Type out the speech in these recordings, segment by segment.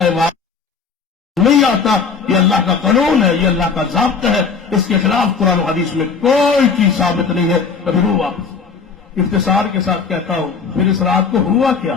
نہیں آتا، یہ اللہ کا قانون ہے، یہ اللہ کا ضابطہ ہے، اس کے خلاف قرآن و حدیث میں کوئی چیز ثابت نہیں ہے۔ ابھی رو واپس اختصار کے ساتھ کہتا ہوں، پھر اس رات کو ہوا کیا؟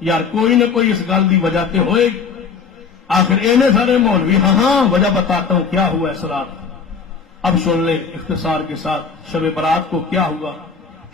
یار کوئی نہ کوئی اس گل دی وجہ تے ہوئے، آخر اینے سارے مولوی ہاں وجہ بتاتا ہوں کیا ہوا اس رات۔ اب سن لے اختصار کے ساتھ شب برات کو کیا ہوا۔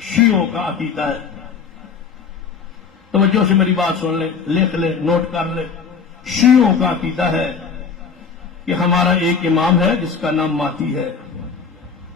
شیعوں کا عقیدہ ہے، توجہ سے میری بات سن لے، لکھ لے، نوٹ کر لے۔ شیعوں کا عقیدہ ہے کہ ہمارا ایک امام ہے جس کا نام مہدی ہے،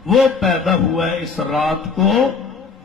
وہ پیدا ہوا ہے اس رات کو،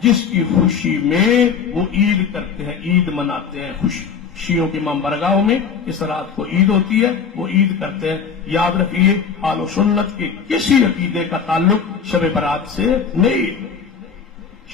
جس کی خوشی میں وہ عید کرتے ہیں، عید مناتے ہیں۔ خوشی شیعوں کے امام برگاہوں میں اس رات کو عید ہوتی ہے، وہ عید کرتے ہیں۔ یاد رکھیے اہل سنت کے کسی عقیدے کا تعلق شب برات سے نہیں،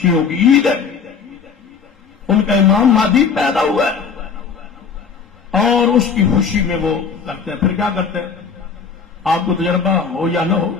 شیعوں کی عید ہے، ان کا امام مہدی پیدا ہوا ہے اور اس کی خوشی میں وہ کرتے ہیں۔ پھر کیا کرتے ہیں؟ آپ کو تجربہ ہو یا نہ ہو،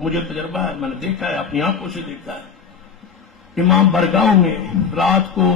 مجھے تجربہ ہے، میں نے دیکھا ہے، اپنی آنکھوں سے دیکھا ہے۔ امام برگاہوں میں رات کو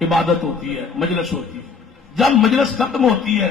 عبادت ہوتی ہے، مجلس ہوتی ہے۔ جب مجلس ختم ہوتی ہے،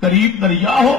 قریب دریا ہو،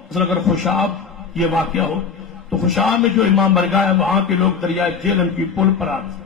مثلا اگر خوشاب یہ واقعہ ہو تو خوشاب میں جو امام برگاہ ہے وہاں کے لوگ دریائے جیلم کی پل پر آتے،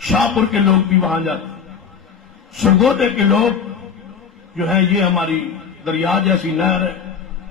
شاہپور کے لوگ بھی وہاں جاتے، سرگودے کے لوگ جو ہیں، یہ ہماری دریا جیسی نہر ہے،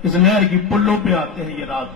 اس نہر کی پلوں پہ آتے ہیں یہ رات۔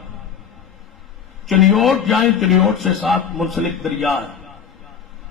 چنیوٹ جائیں، چنیوٹ سے ساتھ منسلک دریا ہے۔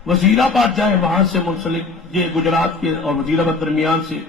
وزیر آباد جائیں، وہاں سے منسلک، یہ گجرات کے اور وزیر آباد درمیان سے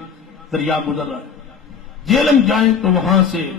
دریا گزر رہا ہے۔ جیلم جائیں تو وہاں سے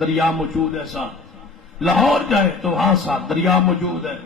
دریا موجود ہے ساتھ، لاہور جائیں تو وہاں ساتھ دریا موجود ہے،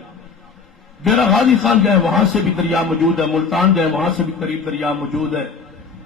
ڈیرہ غازی خان جائے وہاں سے بھی دریا موجود ہے، ملتان جائے وہاں سے بھی قریب دریا موجود ہے۔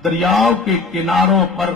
دریاؤں کے کناروں پر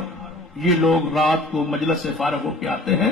یہ لوگ رات کو مجلس سے فارغ ہو کے آتے ہیں،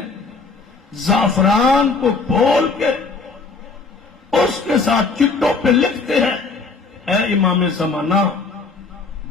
زعفران کو بول کے اس کے ساتھ چٹوں پہ لکھتے ہیں، اے امام زمانہ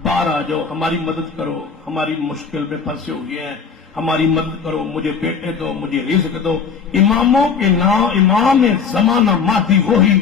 باہر آ جاؤ، ہماری مدد کرو، ہماری مشکل میں پھنسے ہوئے ہیں، ہماری مدد کرو، مجھے بیٹے دو، مجھے رزق دو۔ اماموں کے نام امام زمانہ مہدی وہی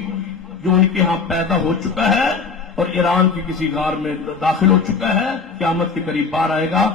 جو ان کے ہاں پیدا ہو چکا ہے اور ایران کی کسی غار میں داخل ہو چکا ہے، قیامت کے قریب بار آئے گا۔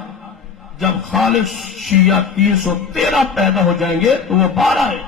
جب خالص شیعہ 313 پیدا ہو جائیں گے تو وہ بار آئے،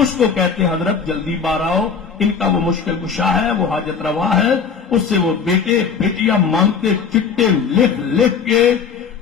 اس کو کہتے ہیں حضرت جلدی بار آؤ، ان کا وہ مشکل کشا ہے، وہ حاجت روا ہے، اس سے وہ بیٹے بیٹیاں مانگتے، چٹے لکھ لکھ کے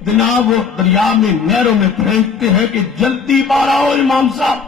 جناب وہ دریا میں نہروں میں پھینکتے ہیں کہ جلدی بار آؤ امام صاحب۔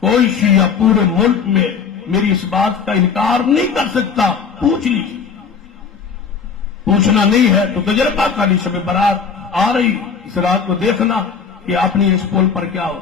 کوئی شیعہ پورے ملک میں میری اس بات کا انکار نہیں کر سکتا، پوچھ لیجیے، پوچھنا نہیں ہے تو تجربہ کاری شب برات آ رہی، اس رات کو دیکھنا کہ اپنی اس پول پر کیا ہو۔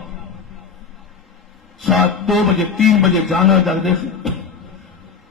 ساتھ 2 بجے 3 بجے جانا جب دیکھ،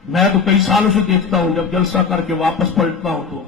میں تو کئی سالوں سے دیکھتا ہوں، جب جلسہ کر کے واپس پلٹتا ہوں تو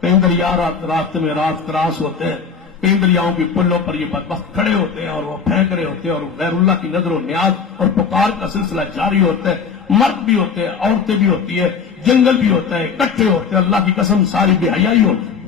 کئی دریا راستے میں رات کراس ہوتے ہیں، کئی دریاؤں کی پلوں پر یہ بدبخت کھڑے ہوتے ہیں اور وہ پھینک رہے ہوتے ہیں اور غیر اللہ کی نظر و نیاز اور پکار کا سلسلہ جاری ہوتا ہے۔ مرد بھی ہوتے ہیں، عورتیں بھی ہوتی ہے، جنگل بھی ہوتا ہے، اکٹھے ہوتے ہیں، اللہ کی قسم ساری بے حیائی ہوتی ہے۔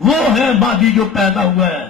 وہ ہے مہدی جو پیدا ہوا ہے،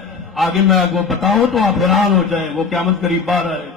آگے میں وہ بتاؤں تو آپ حیران ہو جائیں، وہ قیامت قریب باہر آئے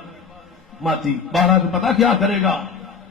مہدی، باہر آ کے پتا کیا کرے گا؟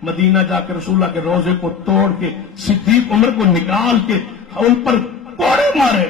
مدینہ جا کے رسول اللہ کے روزے کو توڑ کے صدیق عمر کو نکال کے ان پر کوڑے مارے،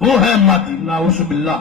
وہ ہے مہدی، نعوذ باللہ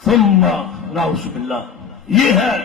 ثم نعوذ باللہ۔ یہ ہے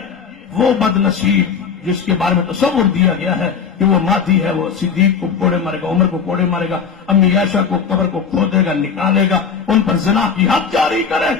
وہ بد نصیب جس کے بارے میں تصور دیا گیا ہے کہ وہ مہدی ہے، وہ صدیق کو کوڑے مارے گا، عمر کو کوڑے مارے گا، امی عائشہ کو قبر کو کھودے گا، نکالے گا، ان پر زنا کی حد جاری کرے۔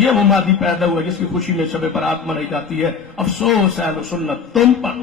یہ وہ مہدی پیدا ہوا جس کی خوشی میں شب برات منائی جاتی ہے۔ افسوس ہے اہل سنت تم پر،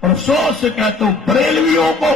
اور افسوس سے کہتا ہوں بریلویوں کو،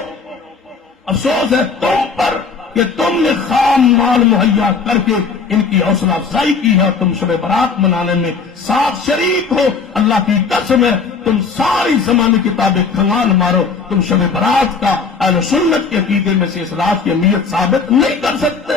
افسوس ہے تم پر کہ تم نے خام مال مہیا کر کے ان کی حوصلہ افزائی کی ہے اور تم شب برات منانے میں ساتھ شریک ہو۔ اللہ کی قسم ہے تم ساری زمانے کتابیں کھنگال مارو، تم شب برات کا اہل سنت کے عقیدے میں سے اس رات کی اہمیت ثابت نہیں کر سکتے۔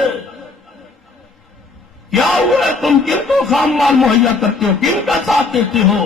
کیا ہوا ہے؟ تم کن کو خام مال مہیا کرتے ہو، کن کا ساتھ دیتے ہو؟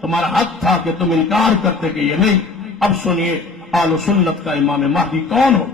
تمہارا حق تھا کہ تم انکار کرتے کہ یہ نہیں۔ اب سنیے اہل سنت کا امام مہدی کون ہو؟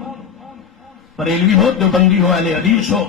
بریلوی ہو، دیوبندی ہو، اہل حدیث ہو،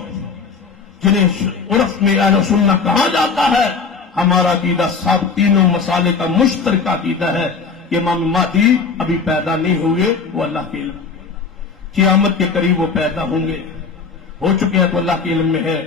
جنہیں عرف میں اہل سنت کہا جاتا ہے، ہمارا عقیدہ سب تینوں مسالے کا مشترکہ عقیدہ ہے کہ امام مہدی ابھی پیدا نہیں ہوئے، وہ اللہ کے علم۔ قیامت کے قریب وہ پیدا ہوں گے، ہو چکے ہیں تو اللہ کے علم میں ہے،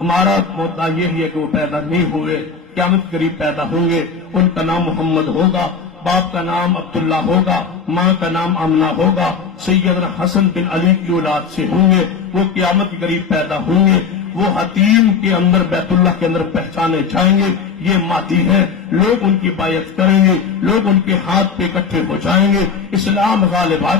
ہمارا مدعا یہ ہے کہ وہ پیدا نہیں ہوئے، قیامت کے قریب پیدا ہوں گے، ان کا نام محمد ہوگا، باپ کا نام عبداللہ ہوگا، ماں کا نام آمنہ ہوگا، سیدنا حسن بن علی کی اولاد سے ہوں گے، وہ قیامت کے قریب پیدا ہوں گے، وہ حتیم کے اندر بیت اللہ کے اندر پہچانے جائیں گے، یہ مادی ہے، لوگ ان کی بیعت کریں گے، لوگ ان کے ہاتھ پہ اکٹھے ہو جائیں گے، اسلام غالب آ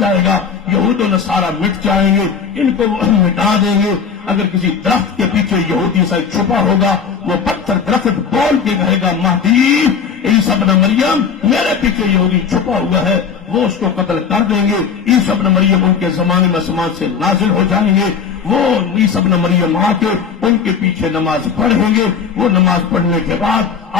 جائے گا، یہود و نصارہ مٹ جائیں گے، ان کو وہ مٹا دیں گے۔ اگر کسی درخت کے پیچھے یہودی سا چھپا ہوگا، وہ پتھر درخت بول کے کہے گا مہدی عیسیٰ ابن مریم میرے پیچھے یہودی چھپا ہوا ہے، وہ اس کو قتل کر دیں گے۔ عیسیٰ ابن مریم ان کے زمانے میں آسمان سے نازل ہو جائیں گے، وہ عیسیٰ ابن مریم آ کے ان کے پیچھے نماز پڑھیں گے، وہ نماز پڑھنے کے بعد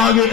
آگے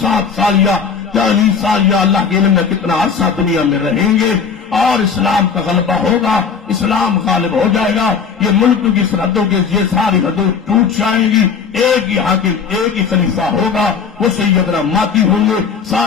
7 سال یا 40 سال یا اللہ کے علم میں کتنا عرصہ دنیا میں رہیں گے، اور اسلام کا غلبہ ہوگا، اسلام غالب ہو جائے گا، یہ ملک کی سرحدوں کے یہ ساری حدود ٹوٹ جائیں گی، ایک ہی حاکم ایک ہی خلیفہ ہوگا، وہ سیدنا مہدی ہوں گے،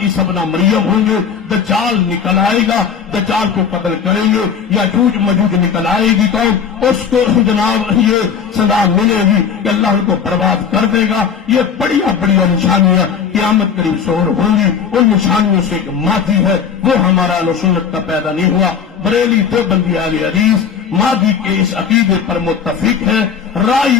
عیسیٰ ابن مریم ہوں گے، دجال نکل آئے گا، دجال کو قتل کریں گے، یاجوج ماجوج نکل آئے گی تو اس کو جناب یہ سزا ملے گی کہ اللہ ان کو برباد کر دے گا۔ یہ بڑیا بڑیا نشانیاں قیامت قریب ظہور ہوں گی، ان نشانیوں سے ایک مہدی ہے، وہ ہمارا اہل سنت کا پیدا نہیں ہوا۔ بریلی دیوبندی اہل حدیث مہدی کے اس عقیدے پر متفق ہے، رائے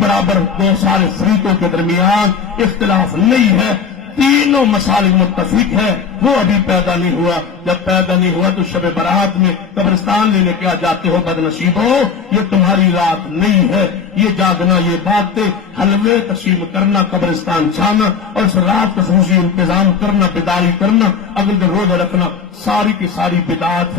برابر، دو سارے فریقوں کے درمیان اختلاف نہیں ہے، تینوں مسائل متفق ہے، وہ ابھی پیدا نہیں ہوا۔ جب پیدا نہیں ہوا تو شب برات میں قبرستان لینے کیا جاتے ہو بد نصیبو، یہ تمہاری رات نہیں ہے، یہ جاگنا، یہ باتیں، حلوے تقسیم کرنا، قبرستان جانا اور اس رات کا خصوصی انتظام کرنا، بیداری کرنا، اگلے دن روزہ رکھنا، ساری کی ساری بدعات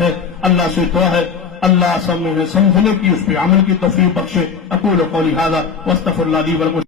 ہے۔ اللہ سے دعا ہے اللہ سمجھنے کی، اس پہ عمل کی توفیق بخشے۔ اقول قولی ھذا واستغفر اللہ لی ولکم۔